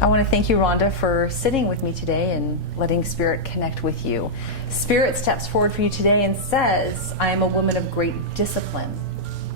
I want to thank you, Rhonda, for sitting with me today and letting Spirit connect with you. Spirit steps forward for you today and says, I am a woman of great discipline,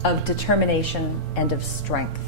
of determination, and of strength.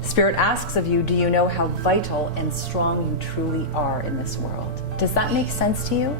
Spirit asks of you, do you know how vital and strong you truly are in this world? Does that make sense to you?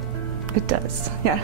It does, yeah.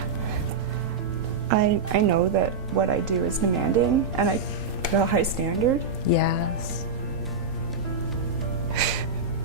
I know that what I do is demanding, and I put a high standard. Yes.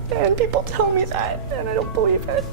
And people tell me that, and I don't believe it.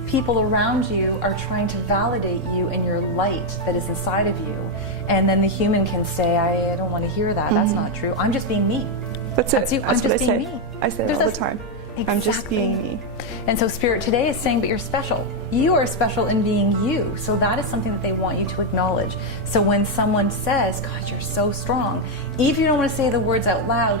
People around you are trying to validate you and your light that is inside of you. And then the human can say, I don't want to hear that. That's not true. I'm just being me. That's it. You. That's I'm what just I being say. me. I say it all the time. Exactly. I'm just being me. And so Spirit today is saying, but you're special. You are special in being you. So that is something that they want you to acknowledge. So when someone says, God, you're so strong, even if you don't want to say the words out loud,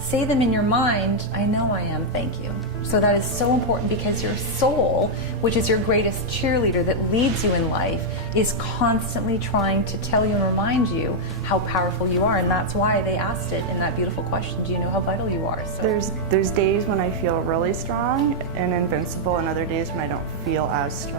say them in your mind, I know I am, thank you. So that is so important, because your soul, which is your greatest cheerleader that leads you in life, is constantly trying to tell you and remind you how powerful you are. And that's why they asked it in that beautiful question, do you know how vital you are? So There's days when I feel really strong and invincible, and other days when I don't feel as strong.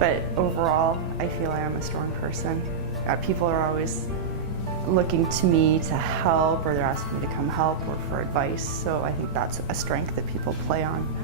But overall, I feel I am a strong person. People are always looking to me to help, or they're asking me to come help or for advice. So I think that's a strength that people play on.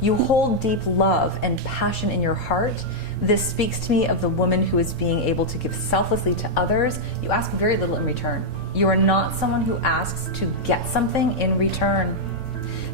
You hold deep love and passion in your heart. This speaks to me of the woman who is being able to give selflessly to others. You ask very little in return. You are not someone who asks to get something in return.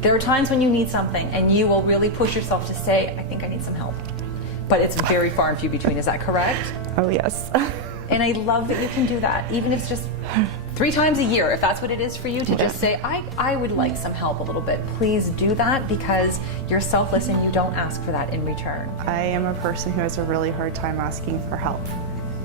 There are times when you need something and you will really push yourself to say, I think I need some help. But it's very far and few between, is that correct? Oh, yes. And I love that you can do that, even if it's just 3 times a year, if that's what it is for you, to just say, I would like some help a little bit. Please do that, because you're selfless and you don't ask for that in return. I am a person who has a really hard time asking for help.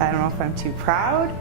I don't know if I'm too proud,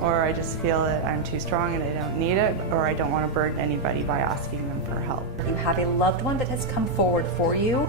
or I just feel that I'm too strong and I don't need it, or I don't want to burden anybody by asking them for help. You have a loved one that has come forward for you.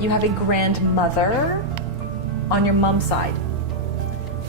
You have a grandmother on your mom's side.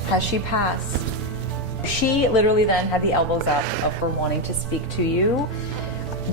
Has she passed? She literally then had the elbows up of her wanting to speak to you.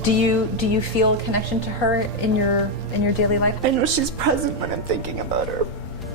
Do you feel a connection to her in your daily life? I know she's present when I'm thinking about her.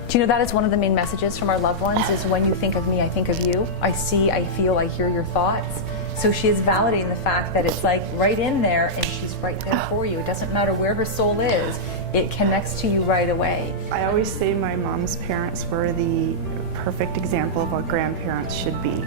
Do you know that is one of the main messages from our loved ones, is when you think of me, I think of you. I see, I feel, I hear your thoughts. So she is validating the fact that it's like right in there, and she's right there for you. It doesn't matter where her soul is, it connects to you right away. I always say my mom's parents were the perfect example of what grandparents should be.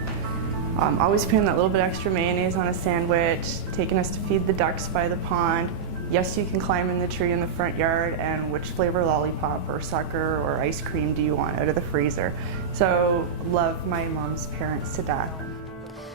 Always putting that little bit extra mayonnaise on a sandwich, taking us to feed the ducks by the pond. Yes, you can climb in the tree in the front yard, and which flavor lollipop or sucker or ice cream do you want out of the freezer? So love my mom's parents to death.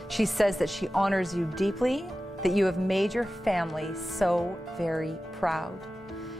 She says that she honors you deeply, that you have made your family so very proud.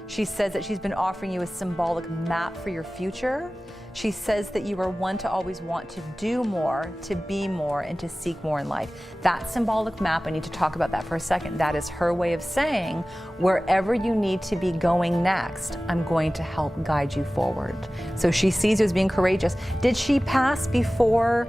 She says that she's been offering you a symbolic map for your future. She says that you are one to always want to do more, to be more, and to seek more in life. That symbolic map, I need to talk about that for a second. That is her way of saying, wherever you need to be going next, I'm going to help guide you forward. So she sees you as being courageous. Did she pass before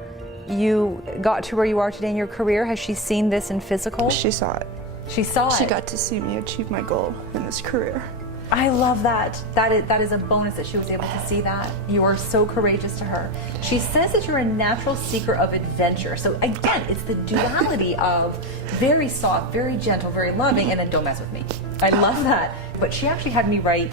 you got to where you are today in your career? Has she seen this in physical? She saw it. She saw it. She got to see me achieve my goal in this career. I love that. That is a bonus that she was able to see that. You are so courageous to her. She says that you're a natural seeker of adventure. So again, it's the duality of very soft, very gentle, very loving, and then don't mess with me. I love that. But she actually had me write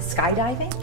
skydiving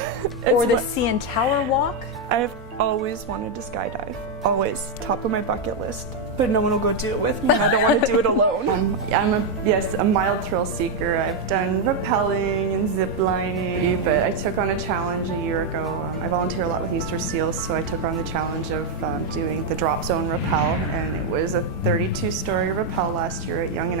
or the CN Tower walk. I've always wanted to skydive. Always. Top of my bucket list. But no one will go do it with me, and I don't want to do it alone. I'm a mild thrill seeker. I've done rappelling and zip lining, but I took on a challenge a year ago. I volunteer a lot with Easter Seals, so I took on the challenge of doing the drop zone rappel, and it was a 32-story rappel last year at Yonge and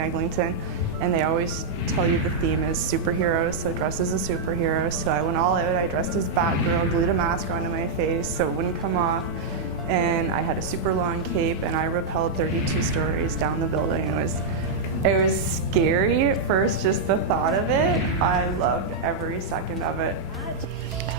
Eglinton. And they always tell you the theme is superheroes, so dress as a superhero. So I went all out. I dressed as Batgirl, glued a mask onto my face so it wouldn't come off. And I had a super long cape, and I rappelled 32 stories down the building. It was scary at first, just the thought of it. I loved every second of it.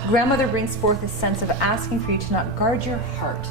Grandmother brings forth a sense of asking for you to not guard your heart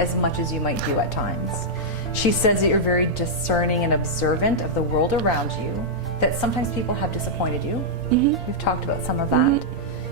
as much as you might do at times. She says that you're very discerning and observant of the world around you, that sometimes people have disappointed you. We've talked about some of that.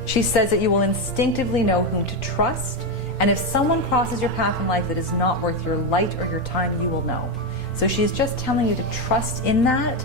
She says that you will instinctively know whom to trust, and if someone crosses your path in life that is not worth your light or your time, you will know. So she's just telling you to trust in that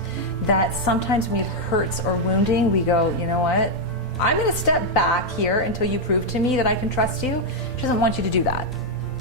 sometimes when it hurts or wounding, we go, you know what? I'm going to step back here until you prove to me that I can trust you. She doesn't want you to do that.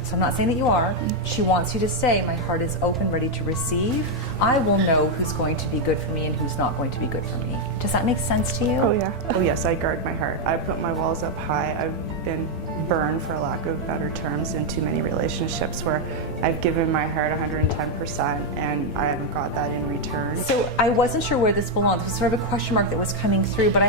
So I'm not saying that you are. She wants you to say, my heart is open, ready to receive. I will know who's going to be good for me and who's not going to be good for me. Does that make sense to you? Oh yeah. Oh yes, I guard my heart. I put my walls up high. I've been burned, for lack of better terms, in too many relationships where I've given my heart 110% and I haven't got that in return. So I wasn't sure where this belonged. It was sort of a question mark that was coming through, but I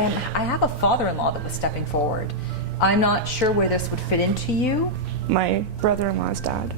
have a father-in-law that was stepping forward. I'm not sure where this would fit into you. My brother-in-law's dad.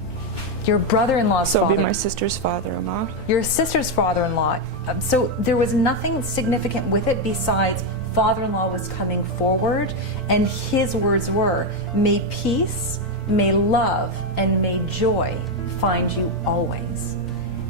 Your brother-in-law's So father. it'll be my sister's father-in-law. Your sister's father-in-law. So there was nothing significant with it besides father-in-law was coming forward, and his words were, may peace, may love, and may joy find you always.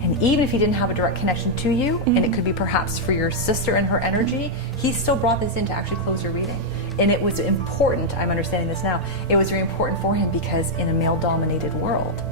And even if he didn't have a direct connection to you, and it could be perhaps for your sister and her energy, he still brought this in to actually close your reading. And it was important, I'm understanding this now, it was very important for him because in a male-dominated world,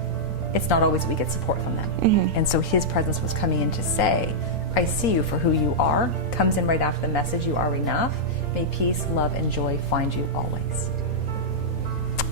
it's not always we get support from them. And so his presence was coming in to say, I see you for who you are, comes in right after the message, you are enough. May peace, love, and joy find you always.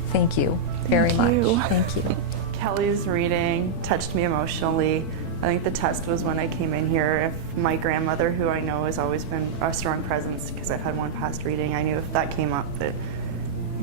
Thank you very much. Thank you. Kelly's reading touched me emotionally. I think the test was when I came in here. If my grandmother, who I know has always been a strong presence because I've had one past reading, I knew if that came up that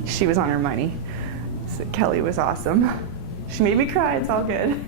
she was on her money. So Kelly was awesome. She made me cry, it's all good.